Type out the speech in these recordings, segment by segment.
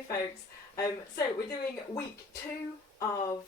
Hey folks, so we're doing week 2 of,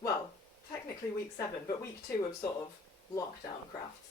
well, technically week 7, but week 2 of sort of lockdown crafts,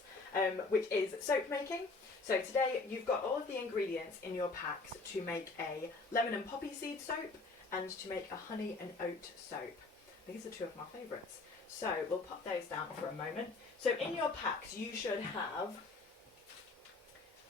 which is soap making. So today you've got all of the ingredients in your packs to make a lemon and poppy seed soap and to make a honey and oat soap. These are 2 of my favourites. So we'll pop those down for a moment. So in your packs you should have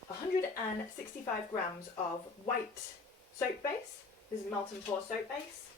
165 grams of white soap base. This is melt and pour soap base.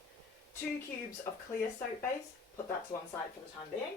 2 cubes of clear soap base. Put that to one side for the time being.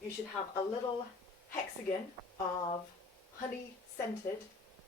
You should have a little hexagon of honey scented,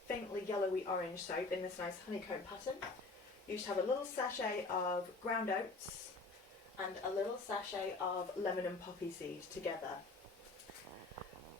faintly yellowy orange soap in this nice honeycomb pattern. You should have a little sachet of ground oats and a little sachet of lemon and poppy seed together.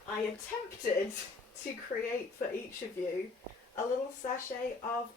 I attempted to create for each of you a little sachet of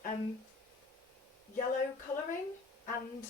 yellow colouring and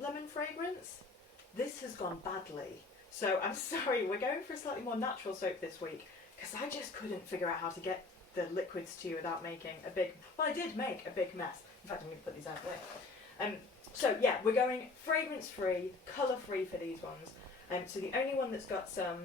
lemon fragrance. This has gone badly, so I'm sorry, we're going for a slightly more natural soap this week because I just couldn't figure out how to get the liquids to you without making a big, well, I did make a big mess. In fact, I'm going to put these out of the way. So yeah, we're going fragrance free, colour free for these ones. So the only one that's got some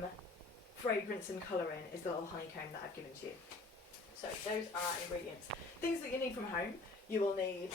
fragrance and colour in is the little honeycomb that I've given to you. So those are ingredients. Things that you need from home. You will need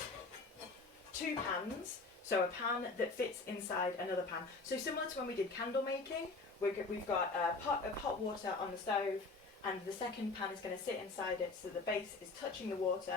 2 pans, so a pan that fits inside another pan. So similar to when we did candle making, we've got a pot of hot water on the stove, and the second pan is going to sit inside it so the base is touching the water.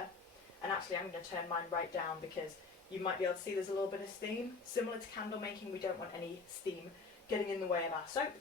And actually I'm going to turn mine right down because you might be able to see there's a little bit of steam. Similar to candle making, we don't want any steam getting in the way of our soap.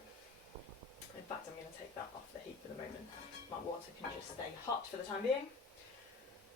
In fact, I'm going to take that off the heat for the moment. My water can just stay hot for the time being.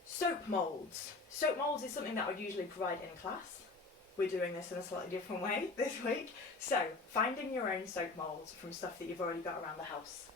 Soap moulds. Soap moulds is something that I would usually provide in class. We're doing this in a slightly different way this week. So, finding your own soap moulds from stuff that you've already got around the house.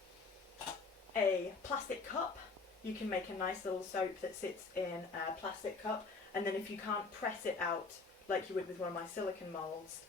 A plastic cup. You can make a nice little soap that sits in a plastic cup, and then if you can't press it out like you would with one of my silicone moulds,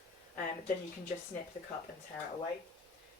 then you can just snip the cup and tear it away.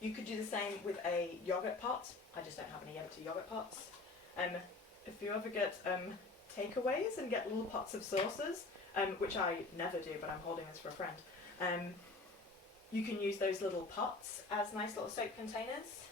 You could do the same with a yogurt pot. I just don't have any empty yogurt pots. If you ever get takeaways and get little pots of sauces, which I never do, but I'm holding this for a friend, you can use those little pots as nice little soap containers,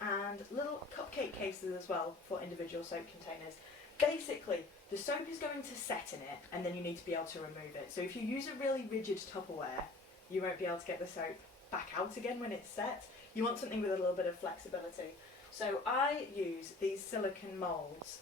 and little cupcake cases as well for individual soap containers. Basically, the soap is going to set in it, and then you need to be able to remove it. So if you use a really rigid Tupperware, you won't be able to get the soap back out again when it's set. You want something with a little bit of flexibility. So I use these silicone moulds.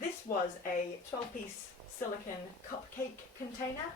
This was a 12-piece silicone cupcake container,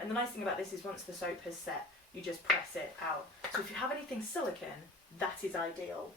and the nice thing about this is once the soap has set, you just press it out. So if you have anything silicone, that is ideal.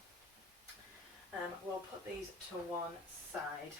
We'll put these to one side.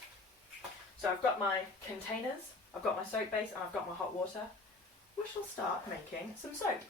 So I've got my containers, I've got my soap base, and I've got my hot water. We shall start making some soap.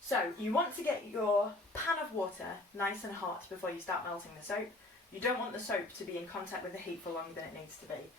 So you want to get your pan of water nice and hot before you start melting the soap. You don't want the soap to be in contact with the heat for longer than it needs to be.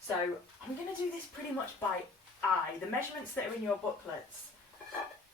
So I'm going to do this pretty much by eye. The measurements that are in your booklets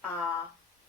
are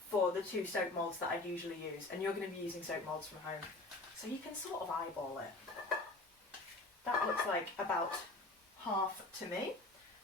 for the 2 soap moulds that I usually use, and you're going to be using soap moulds from home. So you can sort of eyeball it. That looks like about half to me.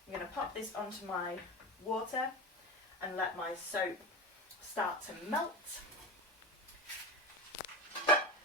I'm going to pop this onto my water and let my soap start to melt.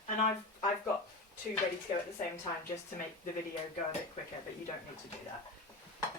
And I've got 2 ready to go at the same time just to make the video go a bit quicker, but you don't need to do that.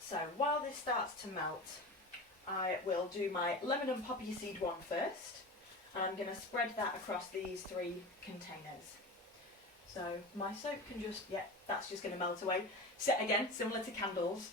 So while this starts to melt, I will do my lemon and poppy seed one first, and I'm going to spread that across these 3 containers. So my soap can just, that's just going to melt away. So again, similar to candles,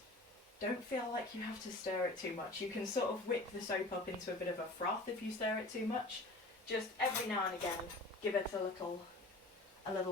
don't feel like you have to stir it too much. You can sort of whip the soap up into a bit of a froth if you stir it too much. Just every now and again, give it a little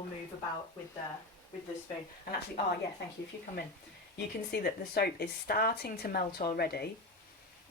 move about with the spoon. And actually, thank you, if you come in, you can see that the soap is starting to melt already,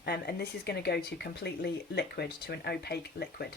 and this is going to go to completely liquid, to an opaque liquid.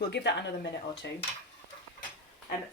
We'll give that another minute or 2.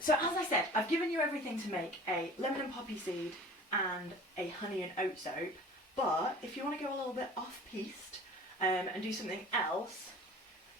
So as I said, I've given you everything to make a lemon and poppy seed and a honey and oat soap, but if you want to go a little bit off-piste and do something else,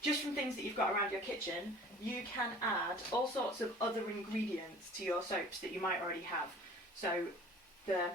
just from things that you've got around your kitchen, you can add all sorts of other ingredients to your soaps that you might already have. So the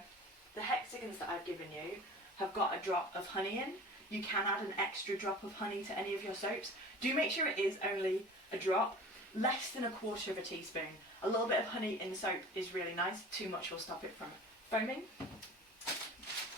hexagons that I've given you have got a drop of honey in. You can add an extra drop of honey to any of your soaps. Do make sure it is only a drop, less than 1/4 of a teaspoon. A little bit of honey in soap is really nice. Too much will stop it from foaming.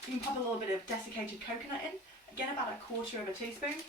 You can pop a little bit of desiccated coconut in. Again, about 1/4 of a teaspoon.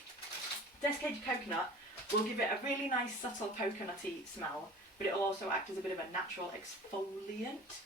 Desiccated coconut will give it a really nice subtle coconutty smell, but it will also act as a bit of a natural exfoliant.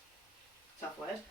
Tough word.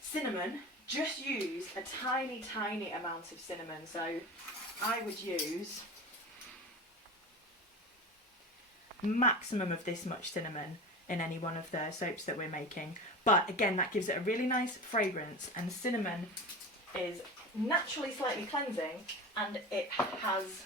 Cinnamon, just use a tiny, tiny amount of cinnamon. So I would use maximum of this much cinnamon in any one of the soaps that we're making. But again, that gives it a really nice fragrance, and cinnamon is naturally slightly cleansing, and it has,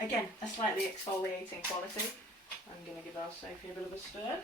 again, a slightly exfoliating quality. I'm going to give our Sophie a bit of a stir.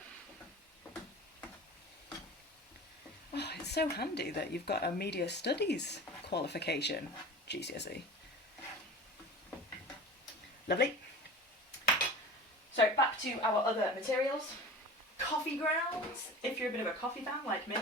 Oh, it's so handy that you've got a media studies qualification, GCSE. Lovely. So back to our other materials. Coffee grounds, if you're a bit of a coffee fan like me.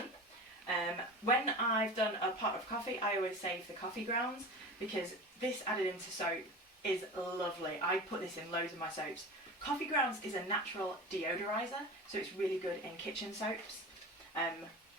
When I've done a pot of coffee, I always save the coffee grounds because this added into soap is lovely. I put this in loads of my soaps. Coffee grounds is a natural deodorizer, so it's really good in kitchen soaps.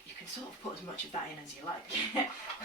You can sort of put as much of that in as you like.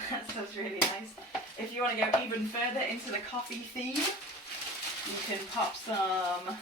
That's really nice. If you want to go even further into the coffee theme, you can pop some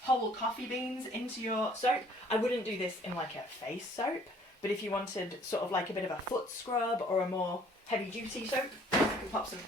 whole coffee beans into your soap. I wouldn't do this in like a face soap, but if you wanted sort of like a bit of a foot scrub or a more heavy duty soap, you can pop some,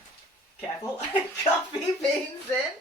careful, coffee beans in.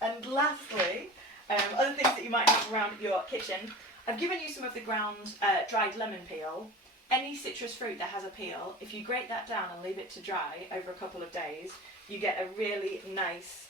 And lastly, other things that you might have around your kitchen. I've given you some of the ground dried lemon peel. Any citrus fruit that has a peel, if you grate that down and leave it to dry over a couple of days, you get a really nice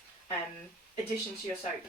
addition to your soap.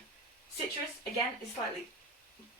Citrus, again, is slightly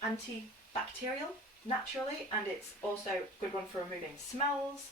antibacterial naturally, and it's also a good one for removing smells.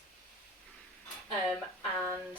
And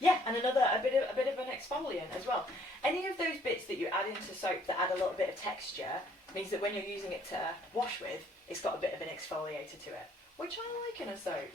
yeah, and a bit of an exfoliant as well. Any of those bits that you add into soap that add a little bit of texture means that when you're using it to wash with, it's got a bit of an exfoliator to it, which I like in a soap.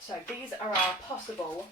So these are our possible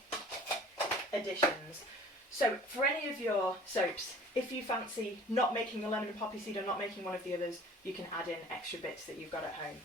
additions. So for any of your soaps, if you fancy not making the lemon and poppy seed or not making one of the others, you can add in extra bits that you've got at home.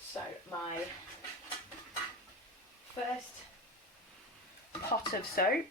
So my first pot of soap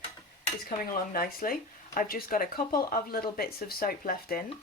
is coming along nicely. I've just got a couple of little bits of soap left in.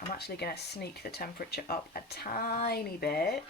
I'm actually going to sneak the temperature up a tiny bit.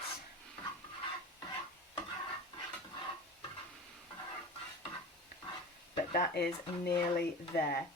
But that is nearly there.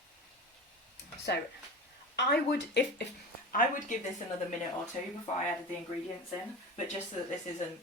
So I would, if I would give this another minute or two before I added the ingredients in, but just so that this isn't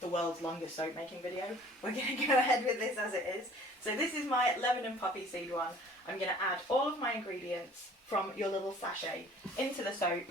the world's longest soap making video, we're going to go ahead with this as it is. So this is my lemon and poppy seed one. I'm going to add all of my ingredients from your little sachet into the soap.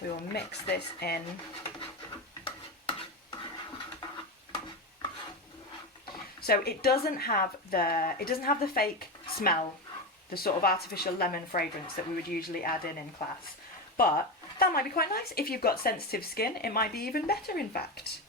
We will mix this in. So it doesn't have the fake smell, the sort of artificial lemon fragrance that we would usually add in class. But that might be quite nice. If you've got sensitive skin, it might be even better, in fact.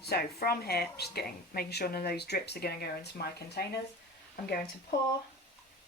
So from here, just making sure none of those drips are going to go into my containers. I'm going to pour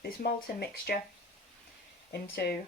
this molten mixture into,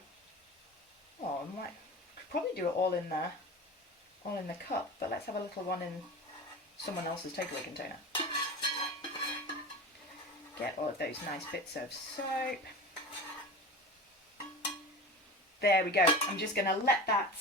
oh, I could probably do it all in the cup, but let's have a little one in someone else's takeaway container. Get all of those nice bits of soap. There we go. I'm just going to let that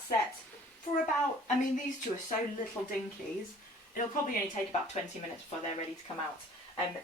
set for about, I mean, these two are so little dinkies, it'll probably only take about 20 minutes before they're ready to come out.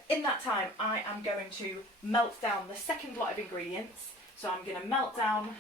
In that time, I am going to melt down the second lot of ingredients. So I'm going to melt down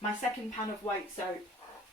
my second pan of white soap.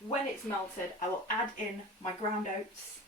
When it's melted, I will add in my ground oats.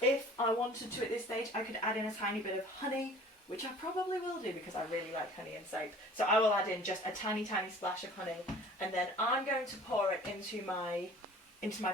If I wanted to at this stage, I could add in a tiny bit of honey, which I probably will do because I really like honey in soap. So I will add in just a tiny, tiny splash of honey, and then I'm going to pour it into my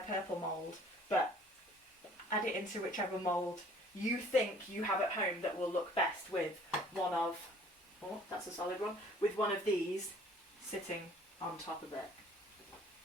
purple mould, but add it into whichever mould you think you have at home that will look best with one of, oh, that's a solid one, with one of these sitting on top of it.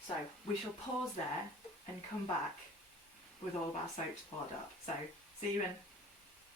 So we shall pause there and come back with all of our soaps poured up. So see you in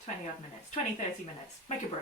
20 odd minutes, 20-30 minutes. Make a brew.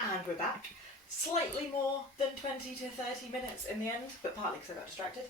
And we're back. Slightly more than 20 to 30 minutes in the end, but partly because I got distracted.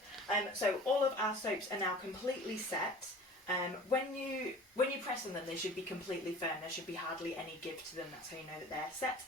So all of our soaps are now completely set. When you press on them, they should be completely firm. There should be hardly any give to them. That's how you know that they're set.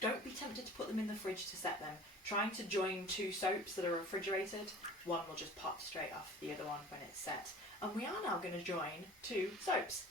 Don't be tempted to put them in the fridge to set them. Trying to join two soaps that are refrigerated, one will just pop straight off the other one when it's set. And we are now going to join two soaps.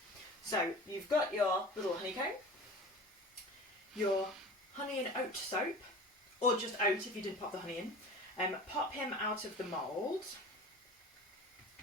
So you've got your little honeycomb, your honey and oat soap, or just oat if you didn't pop the honey in. Pop him out of the mould.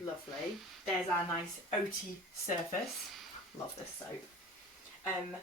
Lovely. There's our nice oaty surface. Love this soap. And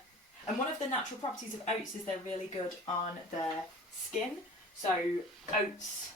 one of the natural properties of oats is they're really good on their skin. So oats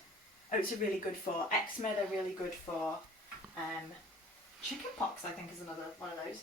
are really good for eczema. They're really good for chicken pox, I think is another one of those.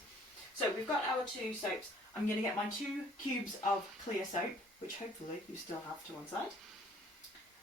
So we've got our two soaps. I'm going to get my 2 cubes of clear soap, which hopefully you still have to one side.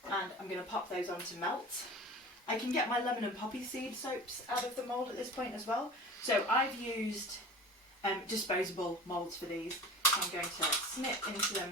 And I'm going to pop those on to melt. I can get my lemon and poppy seed soaps out of the mould at this point as well. So I've used disposable moulds for these. I'm going to snip into them.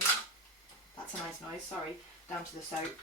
That's a nice noise, sorry. Down to the soap.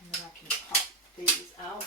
And then I can pop these out.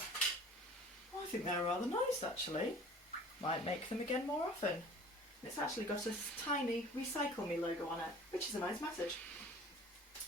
Oh, I think they're rather nice actually. Might make them again more often. It's actually got a tiny Recycle Me logo on it, which is a nice message.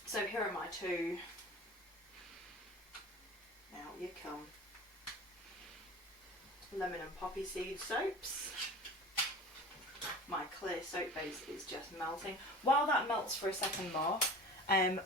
So here are my 2. Now you come. Lemon and poppy seed soaps. My clear soap base is just melting. While that melts for a second more,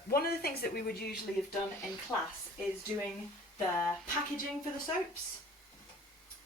one of the things that we would usually have done in class is doing the packaging for the soaps.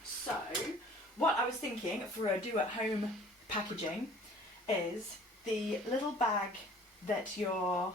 So what I was thinking for a do-at-home packaging is the little bag that your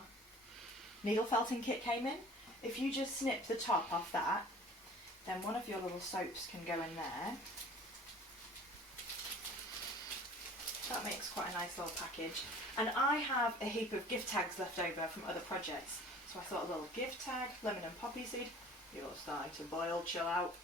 needle felting kit came in. If you just snip the top off that, then one of your little soaps can go in there. That makes quite a nice little package. And I have a heap of gift tags left over from other projects. So I thought a little gift tag, lemon and poppy seed. You're starting to boil, chill out.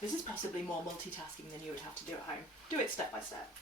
This is possibly more multitasking than you would have to do at home. Do it step by step.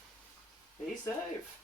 Be safe.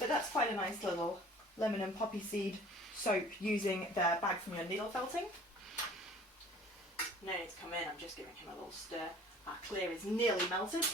But that's quite a nice little lemon and poppy seed soap using the bag from your needle felting. No need to come in, I'm just giving him a little stir. Our clear is nearly melted.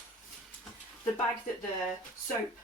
The bag that the soap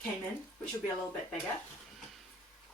came in, which will be a little bit bigger,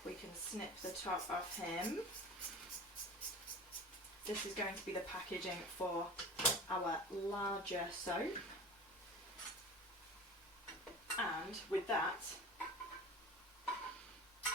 we can snip the top off him. This is going to be the packaging for our larger soap. And with that,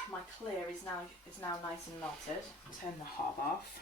my clear is now nice and melted. Turn the hob off.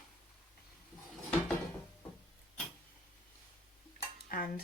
And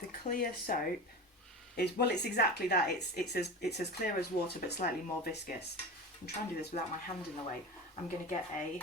the clear soap is, well, it's exactly that. It's as clear as water but slightly more viscous. I'm trying to do this without my hand in the way. I'm going to get a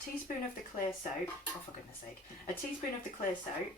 teaspoon of the clear soap, oh for goodness sake, a teaspoon of the clear soap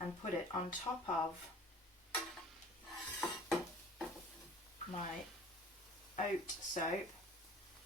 and put it on top of my oat soap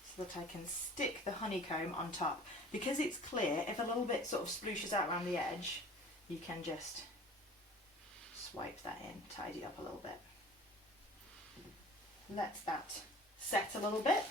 so that I can stick the honeycomb on top. Because it's clear, if a little bit sort of splooshes out around the edge, you can just swipe that in, tidy up a little bit. Let that set a little bit.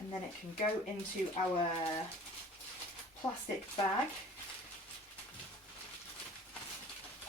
And then it can go into our plastic bag,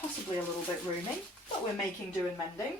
possibly a little bit roomy, but we're making do and mending.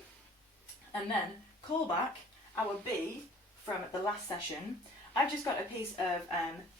And then call back our B from the last session. I've just got a piece of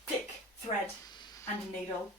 thick thread and a needle.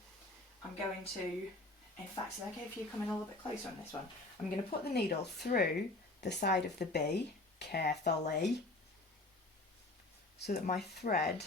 I'm going to, in fact, is it okay if you come in a little bit closer on this one? I'm going to put the needle through the side of the B, carefully, so that my thread,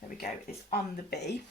there we go, is on the B.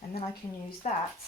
And then I can use that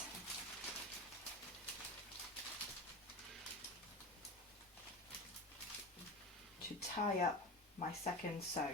tie up my second soap.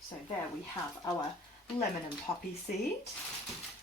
So there we have our lemon and poppy seed,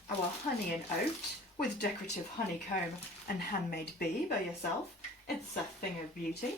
our honey and oat with decorative honeycomb and handmade bee by yourself. It's a thing of beauty.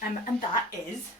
And that is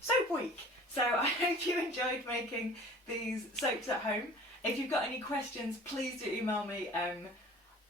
Soap Week. So I hope you enjoyed making these soaps at home. If you've got any questions, please do email me.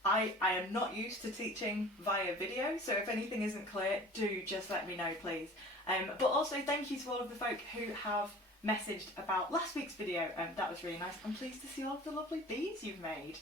I am not used to teaching via video, so if anything isn't clear, do just let me know, please. But also thank you to all of the folk who have messaged about last week's video. That was really nice. I'm pleased to see all of the lovely beads you've made.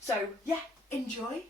So yeah, enjoy.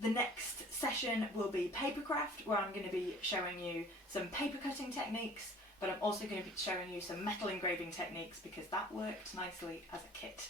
The next session will be papercraft, where I'm going to be showing you some paper cutting techniques, but I'm also going to be showing you some metal engraving techniques because that worked nicely as a kit.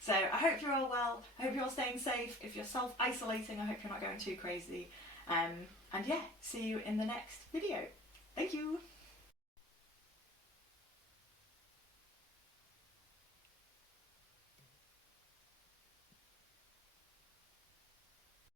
So I hope you're all well, I hope you're all staying safe. If you're self-isolating, I hope you're not going too crazy. And yeah, see you in the next video. Thank you!